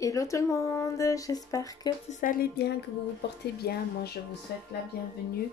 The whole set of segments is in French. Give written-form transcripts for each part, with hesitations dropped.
Hello tout le monde, j'espère que vous allez bien, que vous vous portez bien. Moi je vous souhaite la bienvenue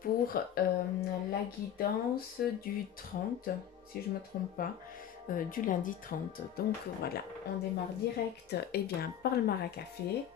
pour la guidance du 30, si je ne me trompe pas, du lundi 30. Donc voilà, on démarre direct par le maracafé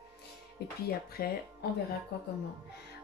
et puis après on verra quoi comment.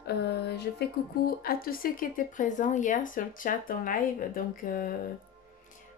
Je fais coucou à tous ceux qui étaient présents hier sur le chat en live. Donc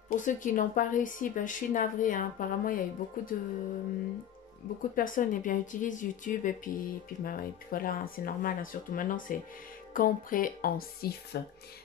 pour ceux qui n'ont pas réussi, je suis navrée, hein. Apparemment, il y a eu beaucoup de personnes utilisent YouTube et puis voilà, hein, c'est normal, hein. Surtout maintenant, c'est compréhensif.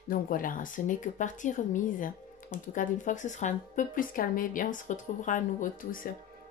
Donc voilà, hein, ce n'est que partie remise. En tout cas, d'une fois que ce sera un peu plus calmé, on se retrouvera à nouveau tous.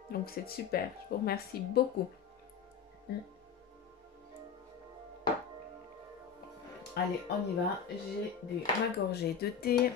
Donc c'est super, je vous remercie beaucoup. Allez, on y va. J'ai bu ma gorgée de thé.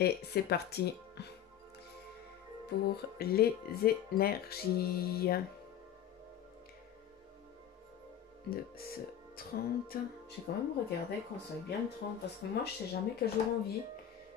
Et c'est parti pour les énergies de ce 30. Je vais quand même regarder qu'on soit bien le 30 parce que moi je sais jamais quel jour on vit.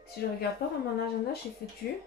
Si je regarde pas dans mon agenda, je suis foutue.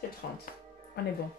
C'est le 30. On est bon.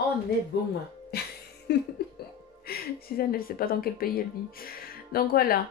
On est bon. Suzanne, elle ne sait pas dans quel pays elle vit. Donc voilà.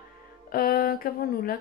Qu'avons-nous là?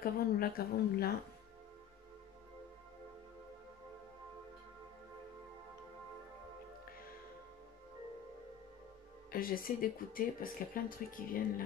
J'essaie d'écouter parce qu'il y a plein de trucs qui viennent là.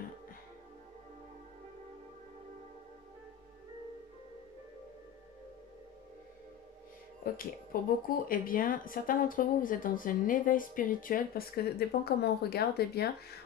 Ok, pour beaucoup, certains d'entre vous, vous êtes dans un éveil spirituel parce que dépend comment on regarde,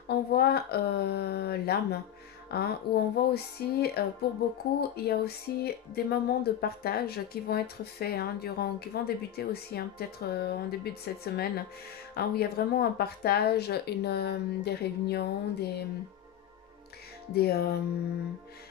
on voit l'âme, hein, ou on voit aussi, pour beaucoup, il y a aussi des moments de partage qui vont être faits, hein, qui vont débuter aussi, hein, peut-être en début de cette semaine, hein, où il y a vraiment un partage, des réunions,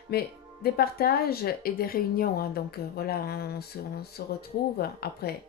mais des partages et des réunions, hein. Donc voilà, hein, on se retrouve après.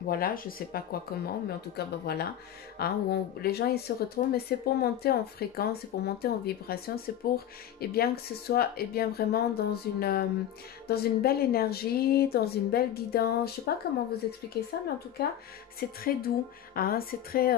Voilà, je sais pas quoi comment, mais en tout cas, voilà, hein, les gens ils se retrouvent, mais c'est pour monter en fréquence, c'est pour monter en vibration, c'est pour, que ce soit, vraiment dans une belle énergie, dans une belle guidance. Je sais pas comment vous expliquer ça, mais en tout cas, c'est très doux, hein, c'est très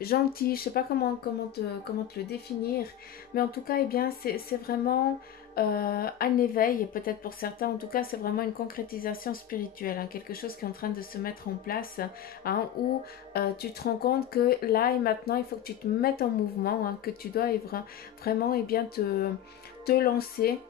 gentil, je sais pas comment te le définir, mais en tout cas, c'est vraiment un éveil, peut-être pour certains, en tout cas, c'est vraiment une concrétisation spirituelle, hein, quelque chose qui est en train de se mettre en place, hein, où tu te rends compte que là et maintenant, il faut que tu te mettes en mouvement, hein, que tu dois vraiment te lancer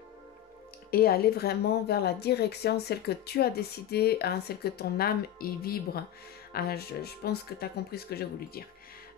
et aller vraiment vers la direction, celle que tu as décidé, hein, celle que ton âme y vibre. Hein, je pense que tu as compris ce que j'ai voulu dire.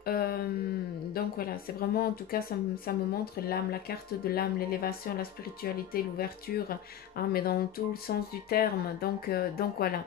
Donc voilà, c'est vraiment, en tout cas, ça me montre l'âme, la carte de l'âme, l'élévation, la spiritualité, l'ouverture, hein, mais dans tout le sens du terme. Donc voilà.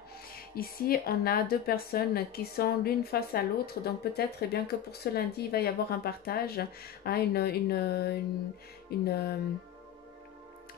Ici, on a deux personnes qui sont l'une face à l'autre, donc peut-être que pour ce lundi, il va y avoir un partage, hein,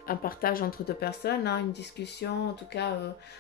un partage entre deux personnes, hein, une discussion, en tout cas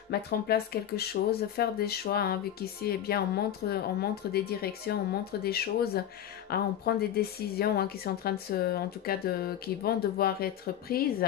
mettre en place quelque chose, faire des choix, hein, vu qu'ici on montre des directions, on montre des choses, hein, on prend des décisions, hein, qui sont en train de en tout cas qui vont devoir être prises.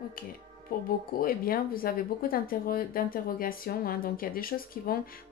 Ok. Pour beaucoup, vous avez beaucoup d'interrogations, hein, donc il y a des choses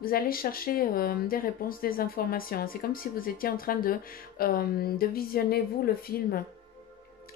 vous allez chercher des réponses, des informations. C'est comme si vous étiez en train de visionner, vous, le film.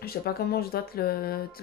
Je ne sais pas comment je dois te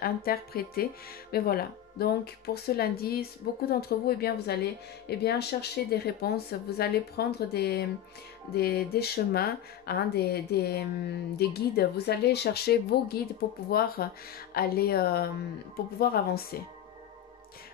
l'interpréter, mais voilà. Donc pour ce lundi, beaucoup d'entre vous, vous allez chercher des réponses, vous allez prendre des chemins, hein, des guides, vous allez chercher vos guides pour pouvoir pour pouvoir avancer.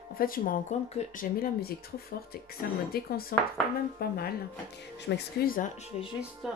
En fait, je me rends compte que j'ai mis la musique trop forte et que ça me déconcentre quand même pas mal. Je m'excuse, hein, je vais juste...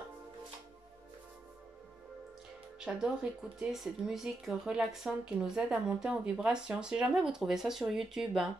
J'adore écouter cette musique relaxante qui nous aide à monter en vibration. Si jamais vous trouvez ça sur YouTube, hein,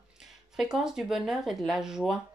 fréquence du bonheur et de la joie.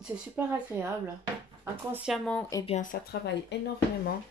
C'est super agréable. Inconsciemment, ça travaille énormément.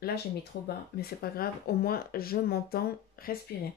Là, j'ai mis trop bas, mais c'est pas grave. Au moins, je m'entends respirer.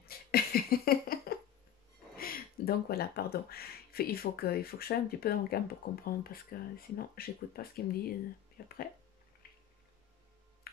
Donc voilà, pardon. Il il faut que je sois un petit peu dans le calme pour comprendre, parce que sinon, j'écoute pas ce qu'ils me disent. Puis après,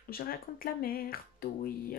je raconte la merde, oui.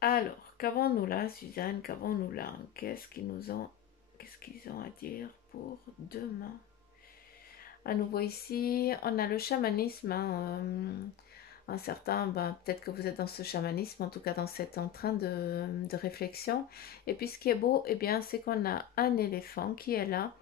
Alors, qu'avons-nous là, Suzanne? Qu'avons-nous là? Qu'est-ce qu'ils ont à dire pour demain? À nouveau ici, on a le chamanisme. Un certain, ben, peut-être que vous êtes dans ce chamanisme, en tout cas dans cet train de réflexion. Et puis ce qui est beau, eh bien, c'est qu'on a un éléphant qui est là,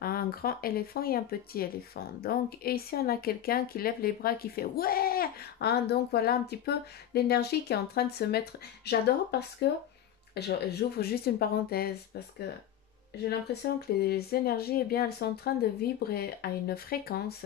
un grand éléphant et un petit éléphant. Donc, et ici on a quelqu'un qui lève les bras, qui fait ouais, hein, donc voilà un petit peu l'énergie qui est en train de se mettre. J'adore parce que j'ouvre juste une parenthèse parce que j'ai l'impression que les énergies, eh bien, elles sont en train de vibrer à une fréquence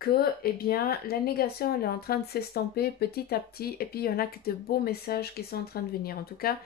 que, eh bien, la négation, elle est en train de s'estomper petit à petit, et puis il y en a que de beaux messages qui sont en train de venir. En tout cas,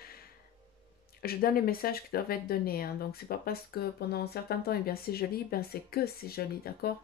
je donne les messages qui doivent être donnés, hein. Donc, c'est pas parce que pendant un certain temps, eh bien, c'est joli, ben, c'est que c'est joli, d'accord?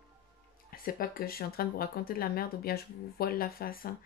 C'est pas que je suis en train de vous raconter de la merde ou bien je vous voile la face, hein.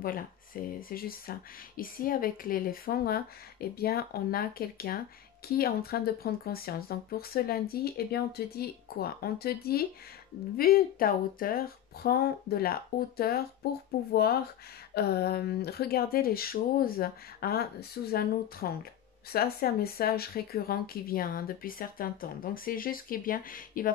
Voilà, c'est juste ça. Ici, avec l'éléphant, hein, eh bien, on a quelqu'un qui est en train de prendre conscience. Donc, pour ce lundi, eh bien, on te dit quoi? On te dit, vu ta hauteur, prends de la hauteur pour pouvoir regarder les choses, hein, sous un autre angle. Ça, c'est un message récurrent qui vient, hein, depuis certains temps. Donc, c'est juste qu'il bien, il va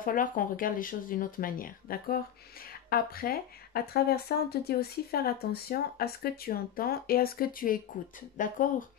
falloir qu'on regarde les choses d'une autre manière. D'accord? Après, à travers ça, on te dit aussi faire attention à ce que tu entends et à ce que tu écoutes, d'accord?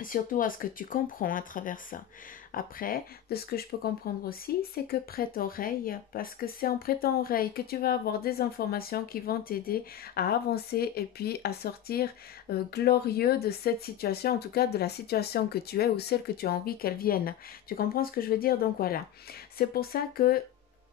Surtout à ce que tu comprends à travers ça. Après, de ce que je peux comprendre aussi, c'est que prête oreille, parce que c'est en prêtant oreille que tu vas avoir des informations qui vont t'aider à avancer et puis à sortir glorieux de cette situation, en tout cas de la situation que tu es ou celle que tu as envie qu'elle vienne. Tu comprends ce que je veux dire? Donc voilà. C'est pour ça que,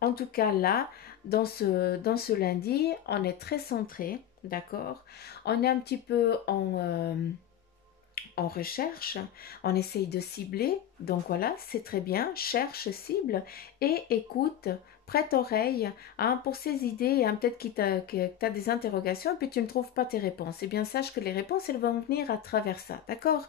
en tout cas là, dans ce lundi, on est très centré, d'accord? On est un petit peu en recherche, on essaye de cibler, donc voilà, c'est très bien, cherche, cible et écoute, prête oreille, hein, pour ces idées, hein, peut-être que tu as des interrogations et puis tu ne trouves pas tes réponses. Eh bien, sache que les réponses, elles vont venir à travers ça, d'accord?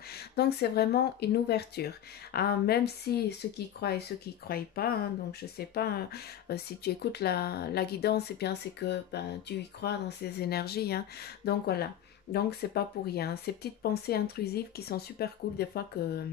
Donc, c'est vraiment une ouverture, hein, même si ceux qui croient et ceux qui ne croient pas, hein, donc je ne sais pas, hein, si tu écoutes la guidance, eh bien, c'est que ben, tu y crois dans ces énergies, hein, donc voilà. Donc, c'est pas pour rien. Ces petites pensées intrusives qui sont super cool des fois que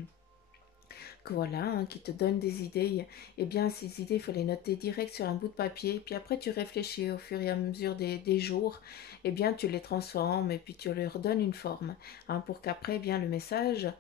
voilà, hein, qui te donnent des idées. Eh bien, ces idées, il faut les noter direct sur un bout de papier. Puis après, tu réfléchis au fur et à mesure des jours. Eh bien, tu les transformes et puis tu leur donnes une forme, hein, pour qu'après, eh bien, le message,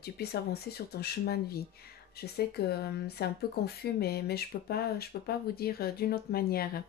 tu puisses avancer sur ton chemin de vie. Je sais que c'est un peu confus, mais je peux pas vous dire d'une autre manière.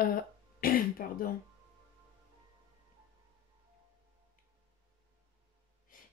Euh, pardon.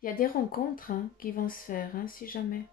Il y a des rencontres, hein, qui vont se faire, hein, si jamais.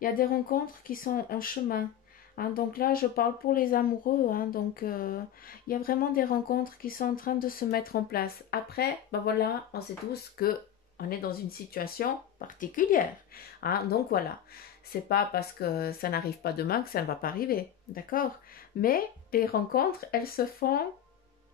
Il y a des rencontres qui sont en chemin, hein. Donc là, je parle pour les amoureux, hein. Donc, il y a vraiment des rencontres qui sont en train de se mettre en place. Après, ben voilà, on sait tous que on est dans une situation particulière, hein. Donc voilà, c'est pas parce que ça n'arrive pas demain que ça ne va pas arriver, d'accord? Mais les rencontres, elles se font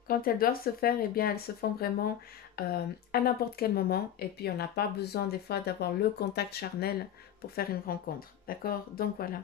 quand elles doivent se faire, eh bien, elles se font vraiment à n'importe quel moment. Et puis, on n'a pas besoin des fois d'avoir le contact charnel pour faire une rencontre. D'accord? Donc, voilà.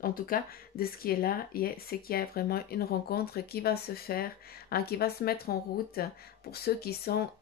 En tout cas, de ce qui est là, c'est qu'il y a vraiment une rencontre qui va se faire, hein, qui va se mettre en route pour ceux qui sont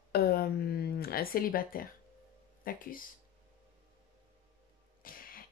célibataires. Tacus.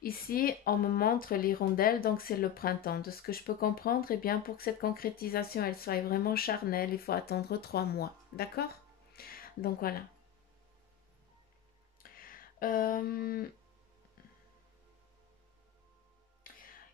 Ici, on me montre l'hirondelle, donc c'est le printemps. De ce que je peux comprendre, eh bien, pour que cette concrétisation, elle soit vraiment charnelle, il faut attendre 3 mois. D'accord? Donc voilà. Euh,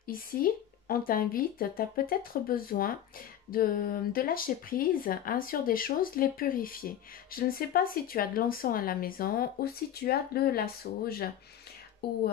Ici, on t'invite, tu as peut-être besoin de lâcher prise, hein, sur des choses, de les purifier. Je ne sais pas si tu as de l'encens à la maison ou si tu as de la sauge ou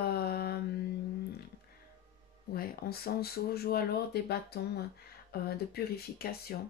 ouais, encens, sauge ou alors des bâtons de purification.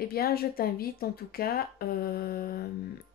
Eh bien, je t'invite en tout cas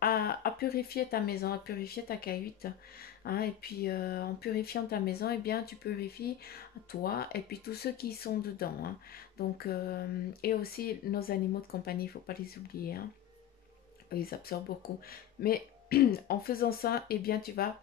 à purifier ta maison, à purifier ta cahute, hein. Et puis, en purifiant ta maison, eh bien, tu purifies toi et puis tous ceux qui sont dedans, hein. Donc, et aussi nos animaux de compagnie, il ne faut pas les oublier, hein. Ils absorbent beaucoup. Mais en faisant ça, eh bien, tu vas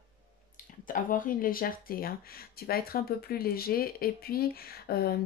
avoir une légèreté, hein. Tu vas être un peu plus léger et puis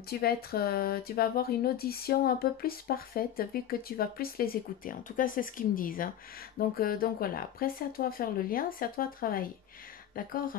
tu vas avoir une audition un peu plus parfaite vu que tu vas plus les écouter. En tout cas, c'est ce qu'ils me disent, hein. Donc voilà, après c'est à toi de faire le lien, c'est à toi de travailler. D'accord?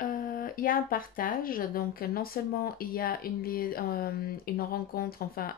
Il y a un partage, donc non seulement il y a une rencontre, enfin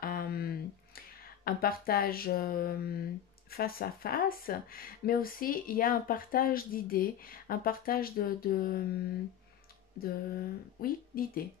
un partage face à face, mais aussi il y a un partage d'idées, un partage oui, d'idées.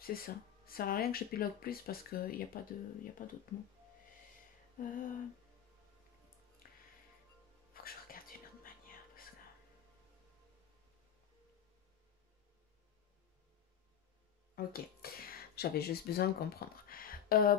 C'est ça. Ça sert à rien que je pilote plus parce qu'il n'y a pas il y a pas d'autre mot. Euh, Faut que je regarde d'une autre manière parce que... Ok, j'avais juste besoin de comprendre.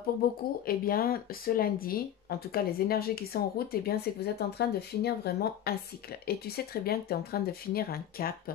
Pour beaucoup, eh bien, ce lundi, en tout cas les énergies qui sont en route, eh bien, c'est que vous êtes en train de finir vraiment un cycle. Et tu sais très bien que tu es en train de finir un cap.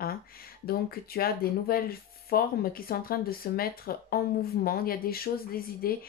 Hein. Donc, tu as des nouvelles formes qui sont en train de se mettre en mouvement. Il y a des choses, des idées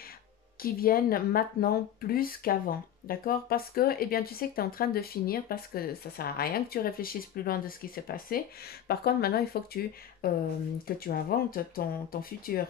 qui viennent maintenant plus qu'avant. D'accord? Parce que, eh bien, tu sais que tu es en train de finir parce que ça ne sert à rien que tu réfléchisses plus loin de ce qui s'est passé. Par contre, maintenant, il faut que tu inventes ton futur.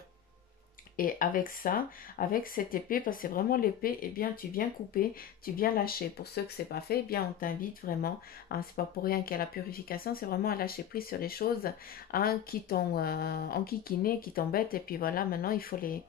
Et avec ça, avec cette épée, parce que c'est vraiment l'épée, eh bien, tu viens couper, tu viens lâcher. Pour ceux que c'est pas fait, eh bien, on t'invite vraiment, hein, c'est pas pour rien qu'il y a la purification, c'est vraiment à lâcher prise sur les choses hein, qui t'ont enquiquiné, qui t'embêtent. Et puis voilà, maintenant, il faut les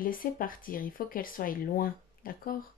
laisser partir, il faut qu'elles soient loin. D'accord?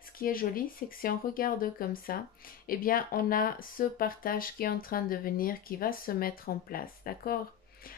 Ce qui est joli, c'est que si on regarde comme ça, eh bien, on a ce partage qui est en train de venir, qui va se mettre en place. D'accord?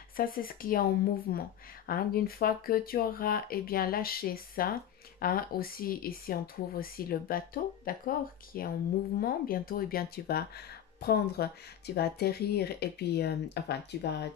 Ça, c'est ce qui est en mouvement. Hein. D'une fois que tu auras eh bien, lâché ça, hein, aussi, ici on trouve aussi le bateau, d'accord, qui est en mouvement. Bientôt, eh bien, tu vas atterrir et puis, enfin, tu vas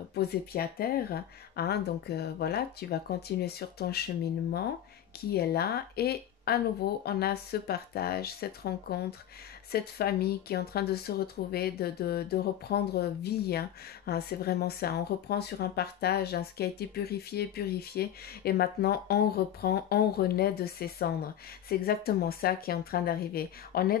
poser pied à terre. Hein, donc voilà, tu vas continuer sur ton cheminement qui est là et à nouveau, on a ce partage, cette rencontre, cette famille qui est en train de se retrouver, de reprendre vie. Hein. Hein, c'est vraiment ça. On reprend sur un partage hein, ce qui a été purifié, purifié, et maintenant on reprend, on renaît de ses cendres. C'est exactement ça qui est en train d'arriver. On est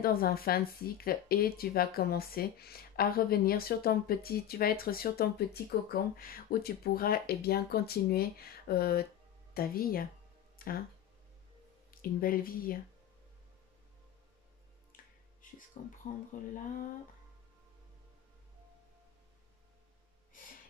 dans un fin de cycle et tu vas commencer à revenir sur ton petit, tu vas être sur ton petit cocon où tu pourras eh bien continuer ta vie, hein, une belle vie. Juste comprendre là.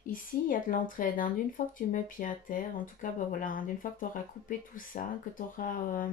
Ici, il y a de l'entraide. Hein. D'une fois que tu mets pied à terre, en tout cas, bah voilà, hein, d'une fois que tu auras coupé tout ça, que tu auras...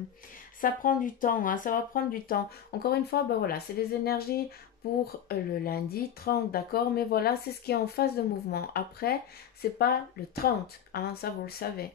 ça prend du temps, hein, ça va prendre du temps. Encore une fois, bah voilà, c'est les énergies pour le lundi 30, d'accord? Mais voilà, c'est ce qui est en phase de mouvement. Après, c'est pas le 30, hein, ça vous le savez.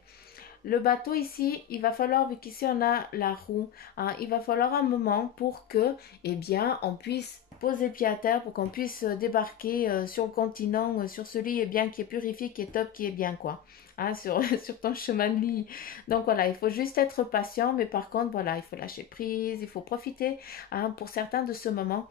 Le bateau ici, il va falloir, vu qu'ici on a la roue, hein, il va falloir un moment pour que, eh bien, on puisse poser pied à terre, pour qu'on puisse débarquer sur le continent, sur celui eh bien, qui est purifié, qui est top, qui est bien, quoi. Hein, sur, sur ton chemin de vie. Donc voilà, il faut juste être patient, mais par contre, voilà, il faut lâcher prise, il faut profiter hein, pour certains de ce moment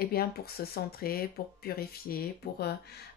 eh bien, pour se centrer, pour purifier, pour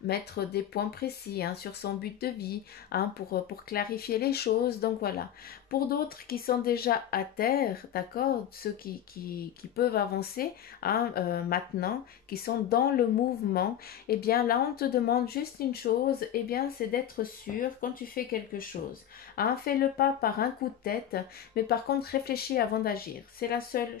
mettre des points précis hein, sur son but de vie, hein, pour clarifier les choses. Donc voilà. Pour d'autres qui sont déjà à terre, d'accord, ceux qui peuvent avancer hein, maintenant, qui sont dans le mouvement, eh bien là, on te demande juste une chose, eh bien, c'est d'être sûr quand tu fais quelque chose. Hein, fais le pas par un coup de tête, mais par contre, réfléchis avant d'agir. C'est la seule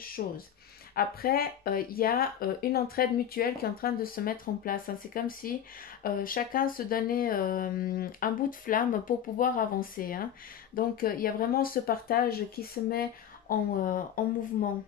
chose. Après, il y a une entraide mutuelle qui est en train de se mettre en place. Hein. C'est comme si chacun se donnait un bout de flamme pour pouvoir avancer. Hein. Donc, il y a vraiment ce partage qui se met en mouvement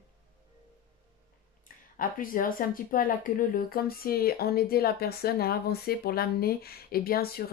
à plusieurs. C'est un petit peu à la queue leu, comme si on aidait la personne à avancer pour l'amener eh bien, sur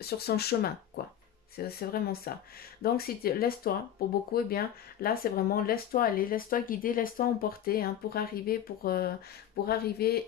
son chemin, quoi. C'est vraiment ça. Donc, si tu laisse-toi, pour beaucoup, eh bien, là, c'est vraiment laisse-toi aller, laisse-toi guider, laisse-toi emporter hein, pour arriver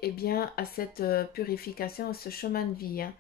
eh bien, à cette purification, à ce chemin de vie, hein,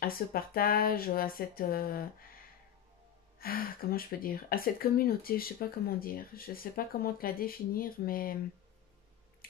à ce partage, à cette. Comment je peux dire? À cette communauté, je sais pas comment dire. Je sais pas comment te la définir, mais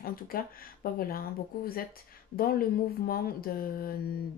en tout cas, bah voilà, hein, beaucoup vous êtes dans le mouvement de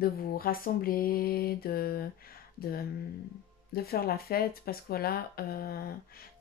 vous rassembler, de de faire la fête parce que voilà,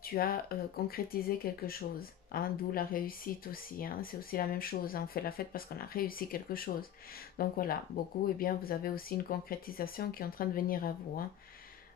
tu as concrétisé quelque chose. Hein, d'où la réussite aussi. Hein, c'est aussi la même chose. Hein, on fait la fête parce qu'on a réussi quelque chose. Donc voilà, beaucoup, eh bien, vous avez aussi une concrétisation qui est en train de venir à vous. Hein,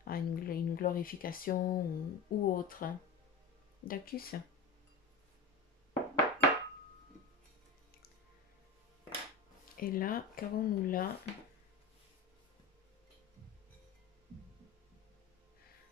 à une glorification ou autre. Hein. D'accord. Et là, qu'avons-nous là?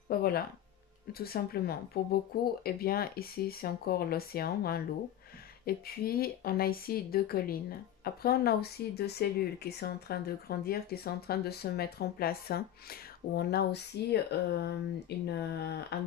Ben voilà, tout simplement. Pour beaucoup, eh bien, ici, c'est encore l'océan, hein, l'eau. Et puis, on a ici deux collines. Après, on a aussi deux cellules qui sont en train de grandir, qui sont en train de se mettre en place. Hein, où on a aussi un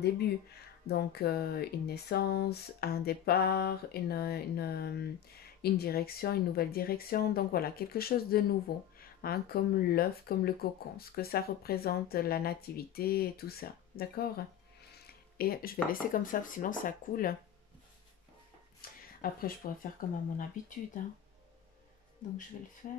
début. Donc, une naissance, un départ, une direction, une nouvelle direction. Donc, voilà, quelque chose de nouveau. Hein, comme l'œuf, comme le cocon. Ce que ça représente, la nativité et tout ça. D'accord? Et je vais laisser comme ça, sinon ça coule. Après, je pourrais faire comme à mon habitude. Hein. Donc, je vais le faire.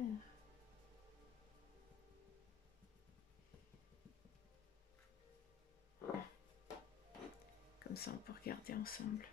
Comme ça, on peut regarder ensemble.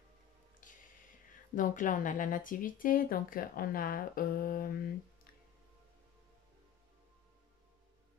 Donc là, on a la nativité. Donc, on a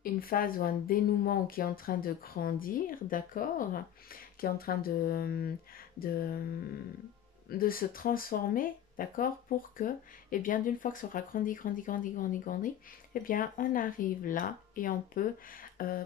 une phase ou un dénouement qui est en train de grandir, d'accord? Qui est en train de, de se transformer, d'accord? Pour que, eh bien, d'une fois que ça aura grandi, eh bien, on arrive là et on peut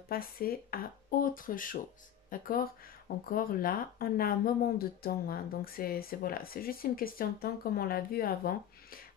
passer à autre chose, d'accord? Encore là, on a un moment de temps, hein, donc voilà, c'est juste une question de temps comme on l'a vu avant,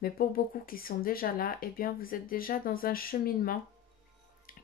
mais pour beaucoup qui sont déjà là, eh bien, vous êtes déjà dans un cheminement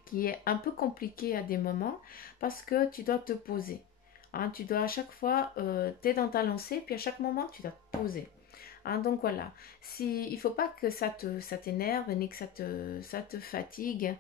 qui est un peu compliqué à des moments parce que tu dois te poser. Hein, tu dois à chaque fois, tu es dans ta lancée, puis à chaque moment, tu dois te poser. Hein, donc voilà, il ne faut pas que ça t'énerve ni que ça te fatigue,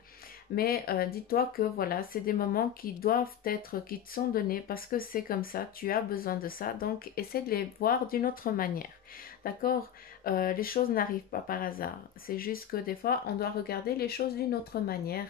mais dis-toi que voilà, c'est des moments qui doivent être, qui te sont donnés parce que c'est comme ça, tu as besoin de ça, donc essaie de les voir d'une autre manière. D'accord? Les choses n'arrivent pas par hasard, c'est juste que des fois, on doit regarder les choses d'une autre manière,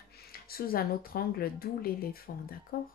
sous un autre angle, d'où l'éléphant, d'accord?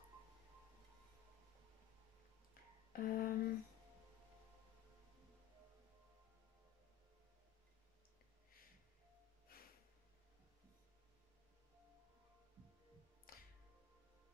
Euh,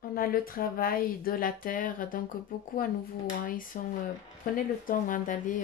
On a le travail de la terre, donc beaucoup à nouveau, hein, prenez le temps hein, d'aller,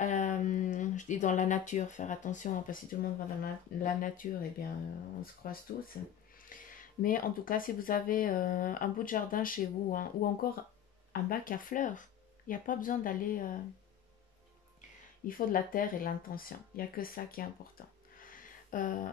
je dis dans la nature, faire attention, hein, parce que si tout le monde va dans la nature, eh bien, on se croise tous. Mais en tout cas, si vous avez un bout de jardin chez vous, hein, ou encore un bac à fleurs, il n'y a pas besoin d'aller, il faut de la terre et l'intention. Il n'y a que ça qui est important. Euh,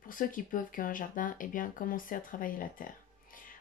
pour ceux qui peuvent qu'un jardin, eh bien, commencez à travailler la terre.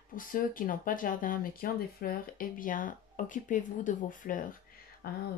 Pour ceux qui n'ont pas de jardin mais qui ont des fleurs, eh bien, occupez-vous de vos fleurs. Hein,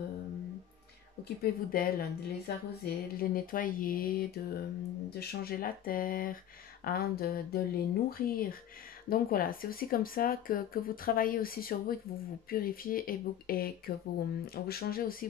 occupez-vous d'elles, de les arroser, de les nettoyer, de changer la terre, hein, de les nourrir. Donc voilà, c'est aussi comme ça que vous travaillez aussi sur vous et que vous vous purifiez et que vous changez aussi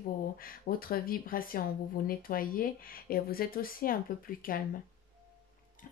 votre vibration, vous vous nettoyez et vous êtes aussi un peu plus calme.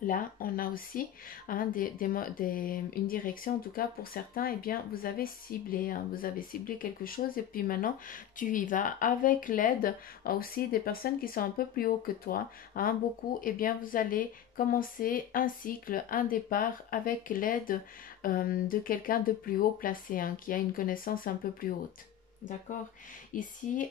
Là, on a aussi hein, une direction, en tout cas pour certains, eh bien, vous avez ciblé, hein, vous avez ciblé quelque chose et puis maintenant, tu y vas avec l'aide aussi des personnes qui sont un peu plus haut que toi, hein, beaucoup, eh bien, vous allez commencer un cycle, un départ avec l'aide de quelqu'un de plus haut placé, hein, qui a une connaissance un peu plus haute. D'accord? Ici,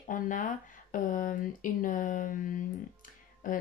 on a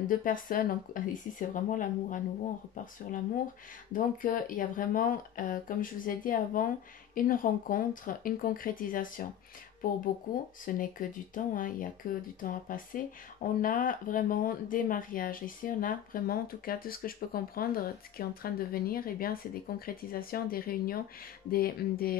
deux personnes. Ici, c'est vraiment l'amour à nouveau. On repart sur l'amour. Donc, il y a vraiment, comme je vous ai dit avant, une rencontre, une concrétisation. Pour beaucoup, ce n'est que du temps. Hein, il n'y a que du temps à passer. On a vraiment des mariages. Ici, on a vraiment, en tout cas, tout ce que je peux comprendre, ce qui est en train de venir, eh bien, c'est des concrétisations, des réunions, des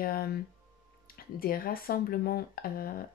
rassemblements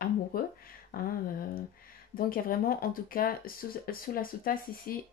amoureux. Hein, donc il y a vraiment, en tout cas, sous la sous-tasse ici,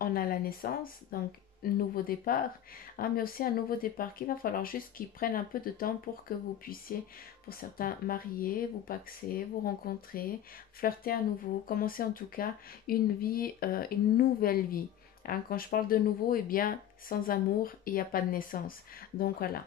on a la naissance, donc nouveau départ, hein, mais aussi un nouveau départ qu'il va falloir juste qu'il prenne un peu de temps pour que vous puissiez, pour certains, marier, vous paxer, vous rencontrer, flirter à nouveau, commencer en tout cas une vie, une nouvelle vie. Hein, quand je parle de nouveau, eh bien, sans amour, il n'y a pas de naissance. Donc voilà,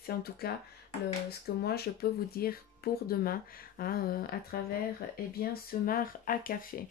C'est en tout cas ce que moi je peux vous dire pour demain, hein, à travers eh bien, ce mar à café.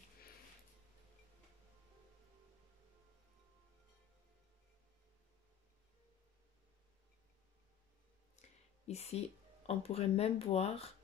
Ici, on pourrait même voir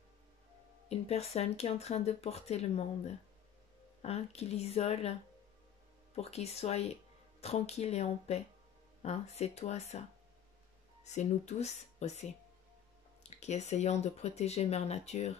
une personne qui est en train de porter le monde, hein, qui l'isole pour qu'il soit tranquille et en paix. Hein, c'est toi ça. C'est nous tous aussi qui essayons de protéger Mère Nature.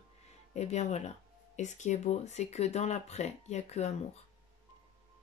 Et bien voilà. Et ce qui est beau, c'est que dans l'après, il n'y a que amour.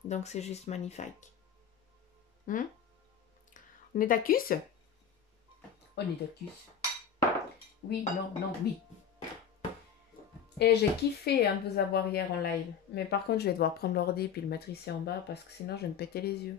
Donc c'est juste magnifique. Hmm? On est d'accord? On est d'accord. Oui, non, non, oui. Et j'ai kiffé de vous avoir hier en live. Mais par contre, je vais devoir prendre l'ordi puis le mettre ici en bas parce que sinon, je vais me péter les yeux.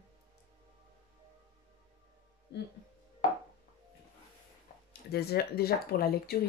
Déjà que pour la lecture,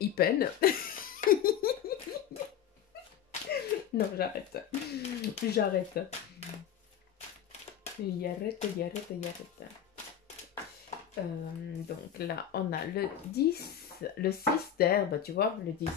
ils peinent. Non, j'arrête. J'arrête. J'arrête. Donc là, on a le 10, le 6 d'herbe, tu vois, le 10.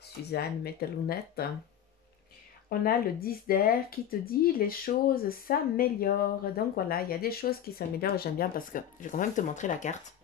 Suzanne, mets tes lunettes. On a le 10 d'air qui te dit les choses s'améliorent. Donc voilà, il y a des choses qui s'améliorent et j'aime bien parce que je vais quand même te montrer la carte.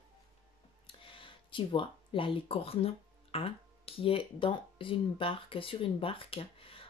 Tu vois la licorne, hein, qui est dans une barque, sur une barque,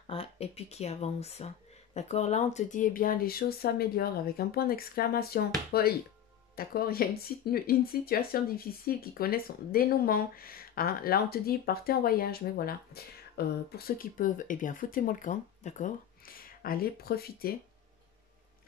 hein, et puis qui avance. D'accord, là on te dit, eh bien, les choses s'améliorent avec un point d'exclamation. Oui, d'accord, il y a une situation difficile qui connaît son dénouement. Hein. Là on te dit, partez en voyage, mais voilà. Pour ceux qui peuvent, eh bien, foutez-moi le camp, d'accord? Allez, profitez.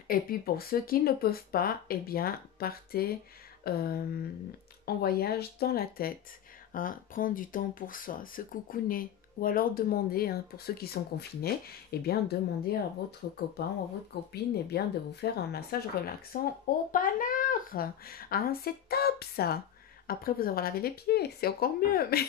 Et puis pour ceux qui ne peuvent pas, eh bien, partez en voyage dans la tête. Hein, prendre du temps pour soi, se coucouner. Ou alors demander, hein, pour ceux qui sont confinés, eh bien, demandez à votre copain ou à votre copine, eh bien, de vous faire un massage relaxant au panard. Hein, c'est top ça. Après vous avoir lavé les pieds, c'est encore mieux. Mais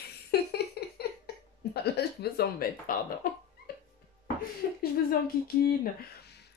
voilà, je vous embête, pardon. Je vous enquiquine.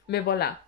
Mais voilà.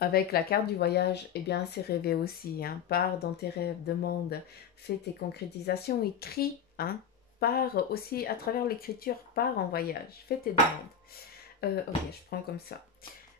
Avec la carte du voyage, eh bien, c'est rêver aussi. Hein. Pars dans tes rêves, demande, fais tes concrétisations, écris. Hein. Pars aussi à travers l'écriture, pars en voyage, fais tes demandes. Ok, je prends comme ça.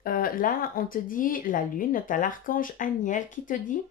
Là, on te dit la lune, tu as l'archange Aniel qui te dit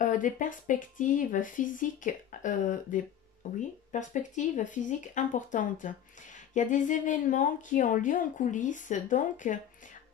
des perspectives physiques, perspectives physiques importantes. Il y a des événements qui ont lieu en coulisses, donc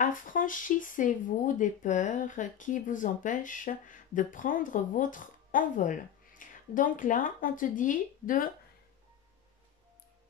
affranchissez-vous des peurs qui vous empêchent de prendre votre envol. Donc là, on te dit de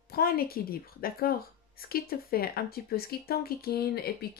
prendre un équilibre, d'accord? Ce qui te fait un petit peu, ce qui t'enquiquine et puis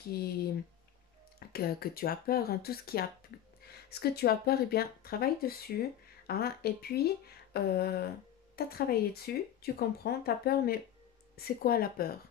que tu as peur, hein, ce que tu as peur, eh bien, travaille dessus, hein, et puis, tu as travaillé dessus, tu comprends, tu as peur, mais c'est quoi la peur?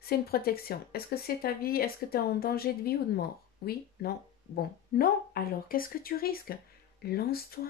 C'est une protection. Est-ce que c'est ta vie? Est-ce que tu es en danger de vie ou de mort? Oui? Non? Bon. Non? Alors, qu'est-ce que tu risques? Lance-toi.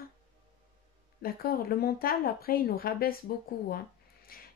D'accord? Le mental, après, il nous rabaisse beaucoup, hein.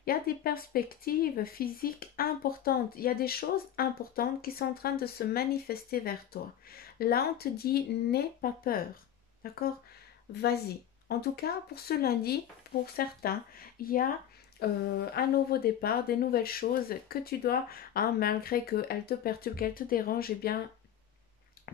Il y a des perspectives physiques importantes. Il y a des choses importantes qui sont en train de se manifester vers toi. Là, on te dit, n'aie pas peur. D'accord? Vas-y. En tout cas, pour ce lundi, pour certains, il y a un nouveau départ, des nouvelles choses que tu dois, hein, malgré qu'elles te perturbent, qu'elles te dérangent, eh bien,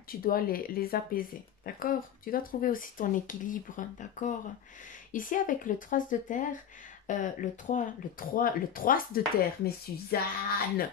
tu dois les apaiser. D'accord? Tu dois trouver aussi ton équilibre. D'accord? Ici, avec le 3 de terre, le 3 de terre, mais Suzanne!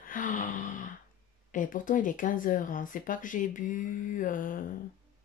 Et pourtant, il est 15 heures. Hein. C'est pas que j'ai bu.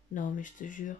Non, mais je te jure.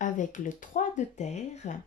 Avec le 3 de terre,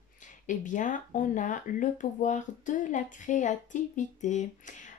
eh bien, on a le pouvoir de la créativité,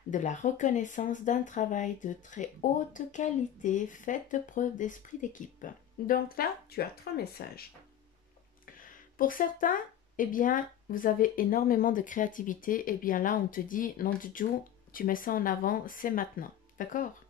de la reconnaissance d'un travail de très haute qualité, faites preuve d'esprit d'équipe. Donc là, tu as 3 messages. Pour certains, eh bien, vous avez énormément de créativité. Eh bien là, on te dit, non du tout, tu mets ça en avant, c'est maintenant. D'accord?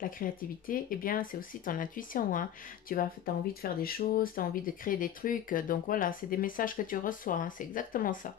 La créativité, eh bien, c'est aussi ton intuition. Hein. Tu as envie de faire des choses, tu as envie de créer des trucs. Donc voilà, c'est des messages que tu reçois. Hein, c'est exactement ça.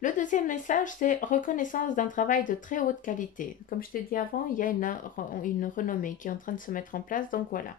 Le deuxième message, c'est reconnaissance d'un travail de très haute qualité. Comme je t'ai dit avant, il y a une renommée qui est en train de se mettre en place. Donc voilà.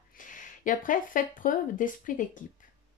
Et après, faites preuve d'esprit d'équipe.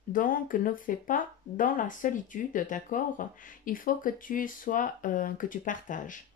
Donc, ne fais pas dans la solitude, d'accord? Il faut que tu sois, que tu partages.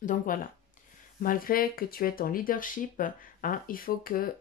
Donc, voilà. Malgré que tu aies ton leadership, hein, il faut que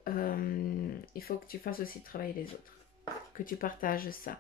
tu fasses aussi travailler les autres, que tu partages ça.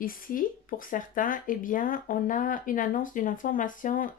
Ici, pour certains, eh bien, on a une annonce d'une information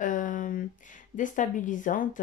déstabilisante.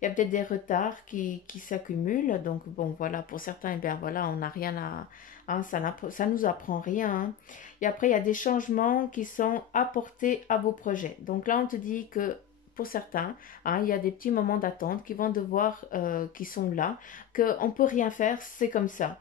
Il y a peut-être des retards qui s'accumulent. Donc, bon, voilà, pour certains, eh bien, voilà, on n'a rien à... hein, ça nous apprend rien. Hein. Et après, il y a des changements qui sont apportés à vos projets. Donc là, on te dit que pour certains, hein, il y a des petits moments d'attente qui vont devoir, qui sont là, qu'on ne peut rien faire, c'est comme ça.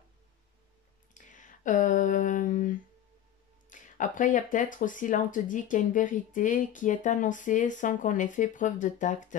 Euh, Après, il y a peut-être aussi, là, on te dit qu'il y a une vérité qui est annoncée sans qu'on ait fait preuve de tact.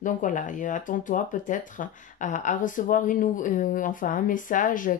Donc voilà, attends-toi peut-être à recevoir enfin, un message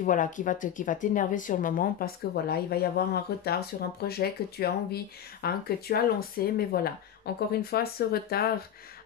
voilà, qui va t'énerver sur le moment parce que voilà, il va y avoir un retard sur un projet que tu as envie, hein, que tu as lancé. Mais voilà, encore une fois, ce retard,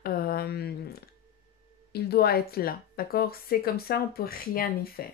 euh, il doit être là. D'accord? C'est comme ça, on ne peut rien y faire.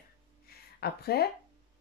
Après,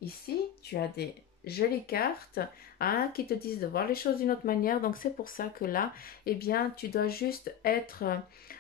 ici, tu as des jolies cartes, hein, qui te disent de voir les choses d'une autre manière. Donc, c'est pour ça que là, eh bien, tu dois juste être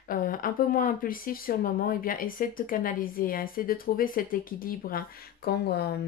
un peu moins impulsif sur le moment. Eh bien, essaie de te canaliser, hein, essaie de trouver cet équilibre, hein, quand,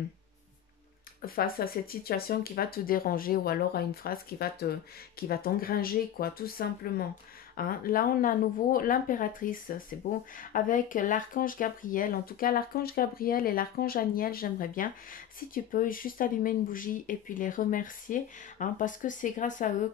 face à cette situation qui va te déranger ou alors à une phrase qui va t'engranger, quoi, tout simplement. Hein. Là, on a à nouveau l'impératrice, c'est beau, avec l'archange Gabriel. En tout cas, l'archange Gabriel et l'archange Aniel, j'aimerais bien, si tu peux, juste allumer une bougie et puis les remercier, hein, parce que c'est grâce à eux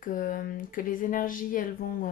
que les énergies, elles vont...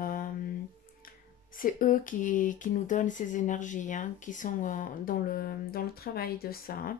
c'est eux qui nous donnent ces énergies, hein, qui sont dans le travail de ça. Hein,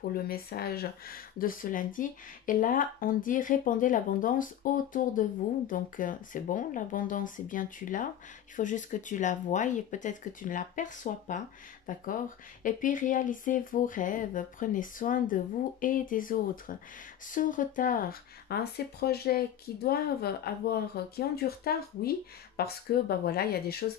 pour le message de ce lundi. Et là, on dit répandez l'abondance autour de vous. Donc, c'est bon, l'abondance, eh bien, tu l'as. Il faut juste que tu la voies et peut-être que tu ne l'aperçois pas. D'accord? Et puis, réalisez vos rêves. Prenez soin de vous et des autres. Ce retard, hein, ces projets qui doivent avoir, qui ont du retard, oui, parce que, bah voilà, il y a des choses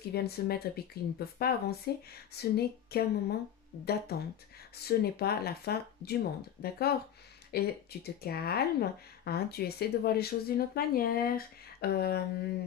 qui viennent se mettre et puis qui ne peuvent pas avancer. Ce n'est qu'un moment d'attente. Ce n'est pas la fin du monde, d'accord? Et tu te calmes, hein, tu essaies de voir les choses d'une autre manière. Euh,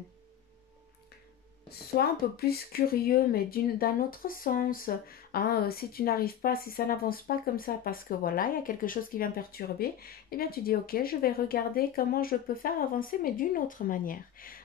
Sois un peu plus curieux, mais d'un autre sens. Hein, si tu n'arrives pas, si ça n'avance pas comme ça, parce que voilà, il y a quelque chose qui vient perturber, eh bien tu dis ok, je vais regarder comment je peux faire avancer, mais d'une autre manière.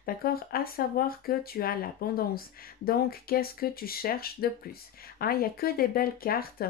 D'accord? À savoir que tu as l'abondance. Donc, qu'est-ce que tu cherches de plus? Hein, il n'y a que des belles cartes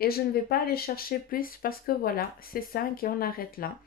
et je ne vais pas aller chercher plus parce que voilà, c'est 5 et on arrête là.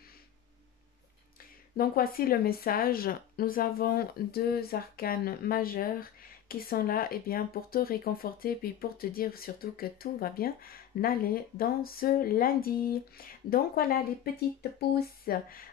Donc voici le message. Nous avons deux arcanes majeurs qui sont là, eh bien, pour te réconforter et puis pour te dire surtout que tout va bien aller dans ce lundi. Donc voilà les petites pousses.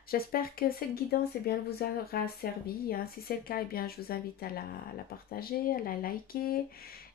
J'espère que cette guidance, eh bien, vous aura servi. Hein. Si c'est le cas, eh bien, je vous invite à la partager, à la liker.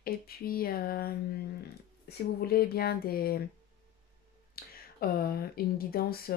Et puis, si vous voulez, eh bien, une guidance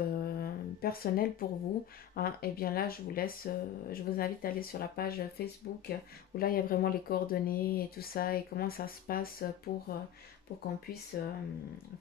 personnelle pour vous, hein, et bien là je vous laisse, je vous invite à aller sur la page Facebook où là il y a vraiment les coordonnées et tout ça et comment ça se passe pour qu'on puisse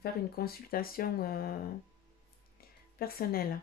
faire une consultation personnelle.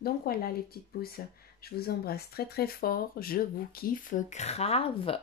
Donc voilà les petites pousses, je vous embrasse très très fort, je vous kiffe grave.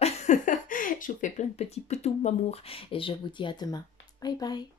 Je vous fais plein de petits poutous amour et je vous dis à demain. Bye bye.